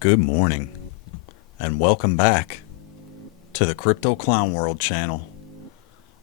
Good morning, and welcome back to the Crypto Clown World channel.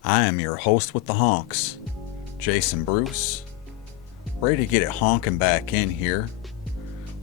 I am your host with the honks, Jason Bruce, ready to get it honking back in here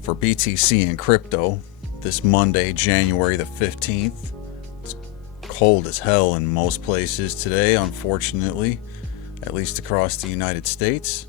for BTC and crypto this Monday, January the 15th. It's cold as hell in most places today, unfortunately, at least across the United States.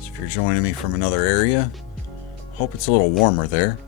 So if you're joining me from another area, hope it's a little warmer there.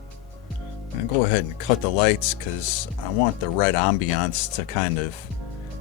I'm going to go ahead and cut the lights because I want the red ambiance to kind of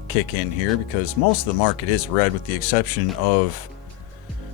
kick in here, because most of the market is red with the exception of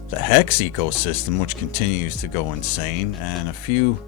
the Hex ecosystem, which continues to go insane, and a few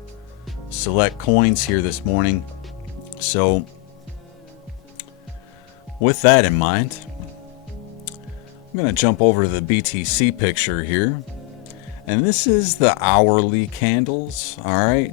select coins here this morning. So with that in mind, I'm going to jump over to the BTC picture here, and this is the hourly candles. All right.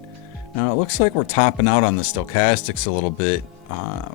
Now it looks like we're topping out on the stochastics a little bit.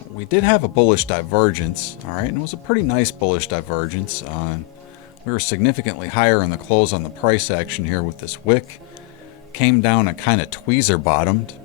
We did have a bullish divergence, all right, and it was a pretty nice bullish divergence. We were significantly higher in the close on the price action here with this wick. Came down and kind of tweezer bottomed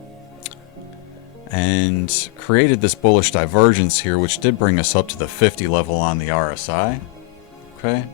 and created this bullish divergence here, which did bring us up to the 50 level on the RSI. Okay.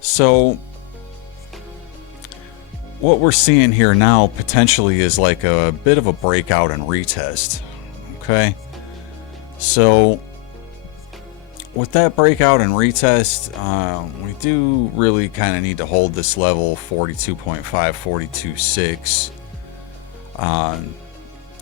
So what we're seeing here now potentially is like a bit of a breakout and retest. Okay, so with that breakout and retest, we do really kind of need to hold this level 42.5, 42.6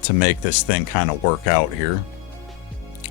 to make this thing kind of work out here.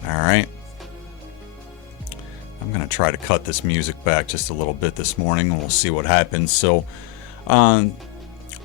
All right, I'm gonna try to cut this music back just a little bit this morning, and we'll see what happens. So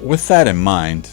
with that in mind,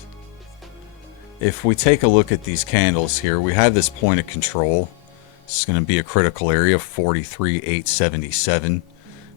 if we take a look at these candles here, we have this point of control. This is going to be a critical area of 43,877.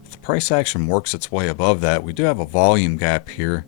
If the price action works its way above that, we do have a volume gap here,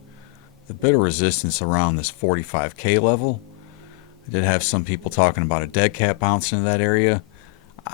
with a bit of resistance around this 45K level. I did have some people talking about a dead cat bounce into that area.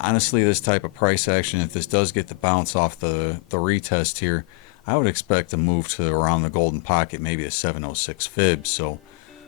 Honestly, this type of price action, if this does get the bounce off the retest here, I would expect a move to around the golden pocket, maybe a 706 fib. So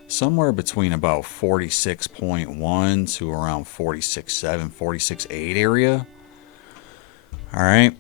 somewhere between about 46.1 to around 46.7, 46.8 area. All right.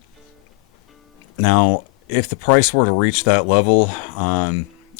Now, if the price were to reach that level,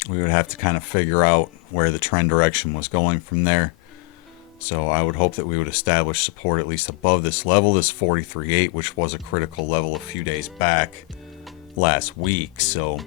we would have to kind of figure out where the trend direction was going from there. So I would hope that we would establish support at least above this level, this 43.8, which was a critical level a few days back last week. So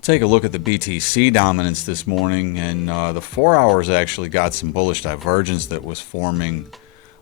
take a look at the BTC dominance this morning, and the 4 hours actually got some bullish divergence that was forming,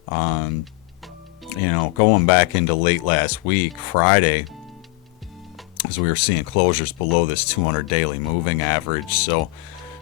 going back into late last week, Friday, as we were seeing closures below this 200 daily moving average. So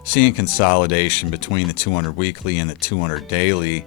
seeing consolidation between the 200 weekly and the 200 daily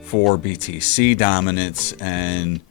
for BTC dominance, and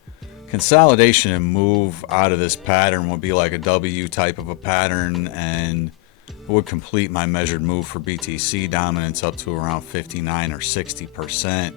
consolidation and move out of this pattern would be like a W type of a pattern, and it would complete my measured move for BTC dominance up to around 59 or 60%.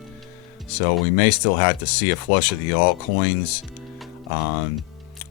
So we may still have to see a flush of the altcoins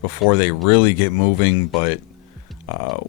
before they really get moving, but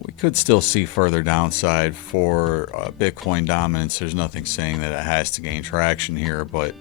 we could still see further downside for Bitcoin dominance. There's nothing saying that it has to gain traction here, but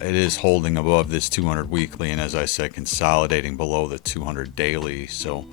it is holding above this 200 weekly, and as I said, consolidating below the 200 daily. So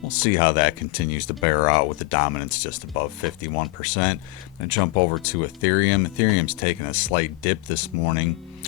we'll see how that continues to bear out with the dominance just above 51%. I'm going to jump over to Ethereum. Ethereum's taken a slight dip this morning,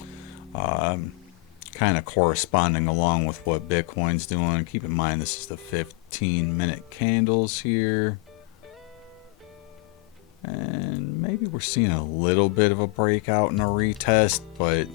kind of corresponding along with what Bitcoin's doing. Keep in mind, this is the 15-minute candles here. And maybe we're seeing a little bit of a breakout and a retest, but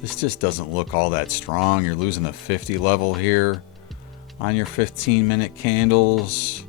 this just doesn't look all that strong. You're losing the 50 level here on your 15-minute candles.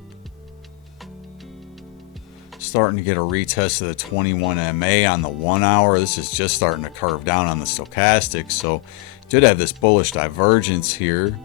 Starting to get a retest of the 21 MA on the 1 hour. This is just starting to curve down on the stochastic. So did have this bullish divergence here.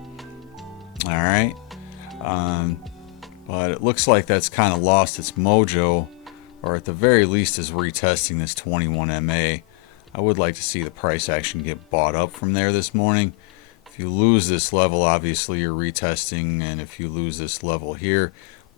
All right. But it looks like that's kind of lost its mojo, or at the very least is retesting this 21 MA. I would like to see the price action get bought up from there this morning. If you lose this level, obviously you're retesting, and if you lose this level here,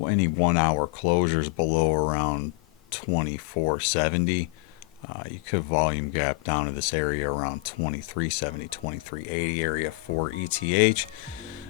any 1 hour closures below around 2470. You could volume gap down to this area around 2370, 2380 area for ETH.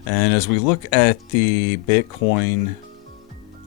And as we look at the Bitcoin,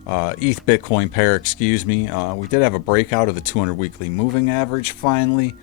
ETH Bitcoin pair, excuse me, we did have a breakout of the 200 weekly moving average finally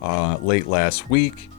late last week,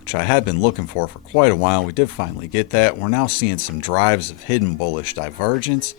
which I had been looking for quite a while. We did finally get that. We're now seeing some drives of hidden bullish divergence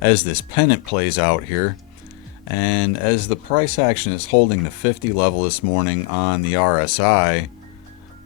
as this pennant plays out here. And as the price action is holding the 50 level this morning on the RSI,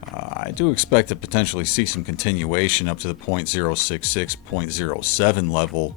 I do expect to potentially see some continuation up to the 0.066, 0.07 level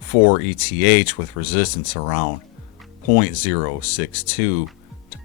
for ETH, with resistance around 0.062 to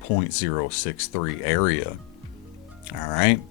0.063 area. All right,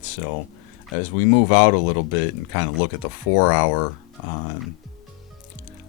so as we move out a little bit and kind of look at the 4 hour,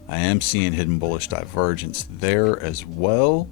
I am seeing hidden bullish divergence there as well.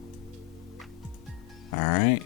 All right.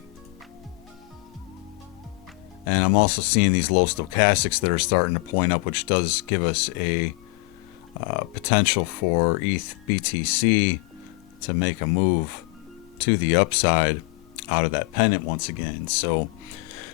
And I'm also seeing these low stochastics that are starting to point up, which does give us a potential for ETH BTC to make a move to the upside out of that pennant once again. So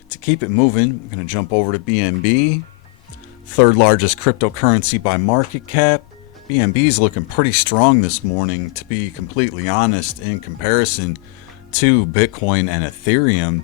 to keep it moving, I'm going to jump over to BNB, third largest cryptocurrency by market cap. BNB is looking pretty strong this morning, to be completely honest, in comparison to Bitcoin and Ethereum.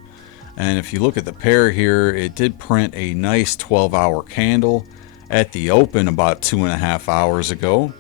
And if you look at the pair here, it did print a nice 12-hour candle at the open about 2.5 hours ago.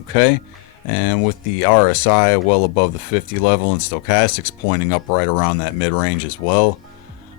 Okay, and with the RSI well above the 50 level and stochastics pointing up right around that mid-range as well,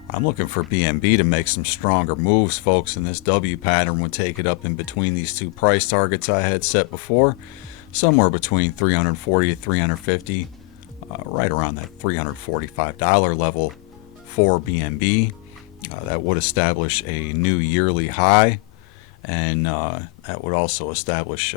I'm looking for BNB to make some stronger moves, folks, and this W pattern would take it up in between these two price targets I had set before, somewhere between 340 to 350, right around that $345 level for BNB. That would establish a new yearly high, and that would also establish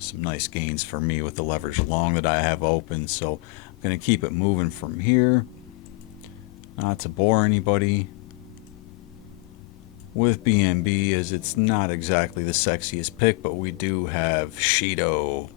some nice gains for me with the leverage long that I have open. So I'm going to keep it moving from here. Not to bore anybody with BNB, as it's not exactly the sexiest pick, but we do have Shido.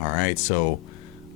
Alright, so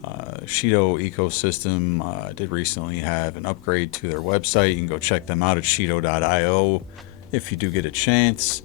Shido ecosystem did recently have an upgrade to their website. You can go check them out at shido.io if you do get a chance.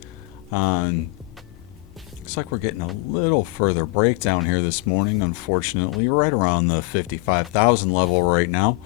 Looks like we're getting a little further breakdown here this morning, unfortunately, right around the 55,000 level right now.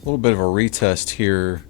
A little bit of a retest here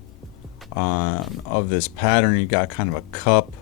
of this pattern. You got kind of a cup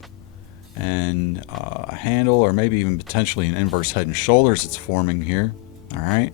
and a handle, or maybe even potentially an inverse head and shoulders that's forming here. All right,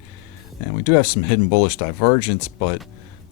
and we do have some hidden bullish divergence, but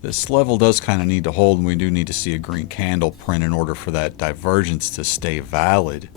this level does kind of need to hold, and we do need to see a green candle print in order for that divergence to stay valid.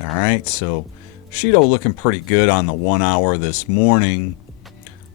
All right, so Shido looking pretty good on the 1 hour this morning.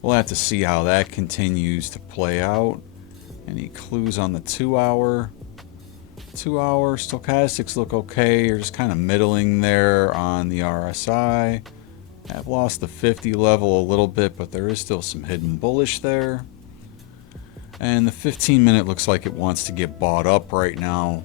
We'll have to see how that continues to play out. Any clues on the 2 hour? 2 hour stochastics look okay. You're just kind of middling there on the RSI. I've lost the 50 level a little bit, but there is still some hidden bullish there. And the 15-minute looks like it wants to get bought up right now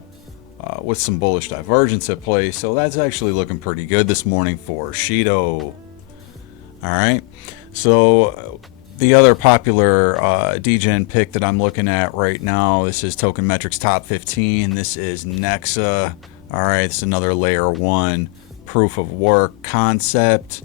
with some bullish divergence at play. So that's actually looking pretty good this morning for Shido. All right. So the other popular degen pick that I'm looking at right now, this is Token Metrics Top 15. This is Nexa. All right, it's another layer 1 proof of work concept.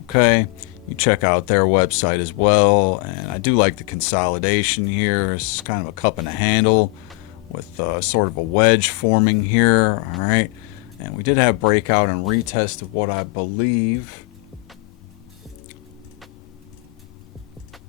Okay, you check out their website as well. And I do like the consolidation here. It's kind of a cup and a handle with sort of a wedge forming here. All right, and we did have breakout and retest of what I believe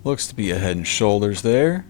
looks to be a head and shoulders there,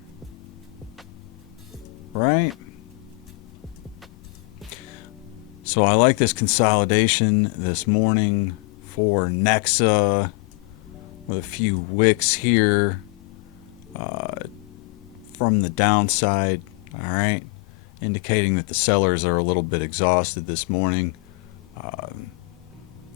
right? So I like this consolidation this morning for Nexa with a few wicks here from the downside, all right, indicating that the sellers are a little bit exhausted this morning.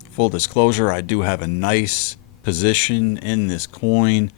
Full disclosure, I do have a nice position in this coin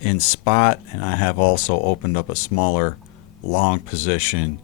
in spot, and I have also opened up a smaller long position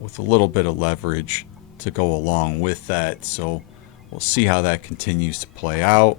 with a little bit of leverage to go along with that. So we'll see how that continues to play out.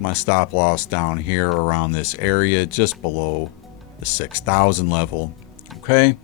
my stop loss down here around this area, just below the 6,000 level. Okay,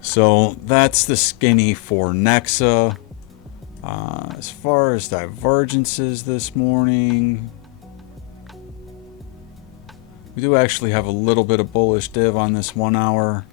so that's the skinny for Nexa. As far as divergences this morning, we do actually have a little bit of bullish div on this 1 hour.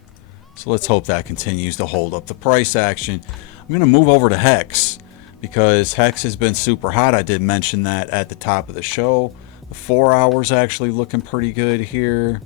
So let's hope that continues to hold up the price action. I'm going to move over to Hex because Hex has been super hot. I did mention that at the top of the show. The 4 hours actually looking pretty good here.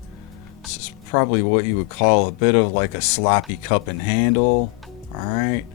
This is probably what you would call a bit of like a sloppy cup and handle. All right,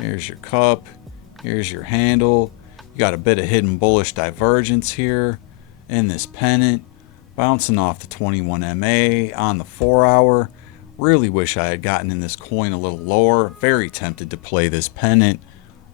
here's your cup. Here's your handle. You got a bit of hidden bullish divergence here in this pennant, bouncing off the 21 MA on the 4 hour. Really wish I had gotten in this coin a little lower. Very tempted to play this pennant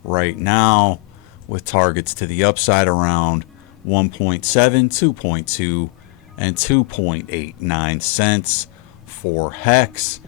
right now with targets to the upside around 1.7, 2.2, and 2.89 cents for Hex.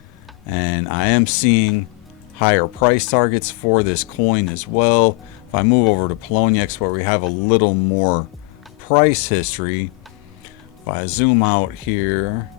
And I am seeing higher price targets for this coin as well. If I move over to Poloniex, where we have a little more price history, if I zoom out here,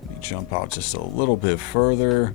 let me jump out just a little bit further.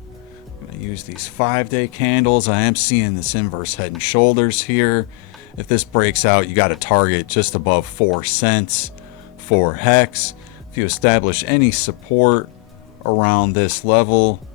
I'm going to use these 5-day candles. I am seeing this inverse head and shoulders here. If this breaks out, you got a target just above 4 cents for Hex. If you establish any support around this level,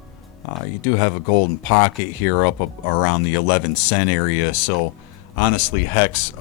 you do have a golden pocket here up around the 11-cent area. So honestly, Hex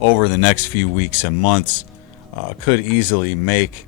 over the next few weeks and months could easily make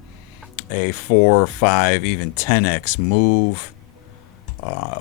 a 4, 5, even 10x move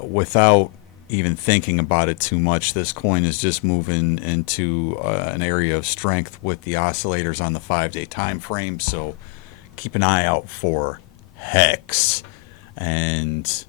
without even thinking about it too much. This coin is just moving into an area of strength with the oscillators on the 5-day time frame. So keep an eye out for Hex. And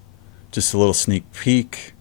just a little sneak peek,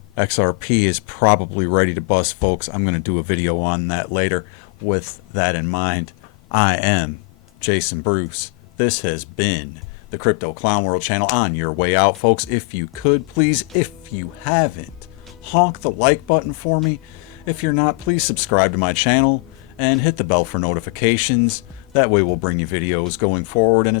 XRP is probably ready to bust, folks. I'm going to do a video on that later. With that in mind, I am Jason Bruce. This has been the Crypto Clown World channel. On your way out, folks, if you could, please, if you haven't, honk the like button for me. If you're not, please subscribe to my channel and hit the bell for notifications. That way we'll bring you videos going forward in a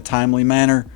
timely manner.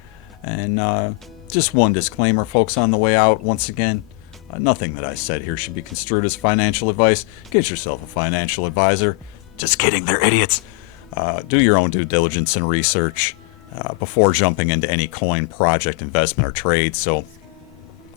And just one disclaimer, folks, on the way out. Once again, nothing that I said here should be construed as financial advice. Get yourself a financial advisor. Just kidding, they're idiots. Do your own due diligence and research before jumping into any coin, project, investment, or trade. So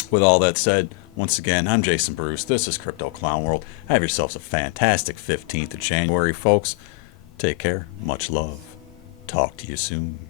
with all that said, once again, I'm Jason Bruce. This is Crypto Clown World. Have yourselves a fantastic 15th of January, folks. Take care. Much love. Talk to you soon.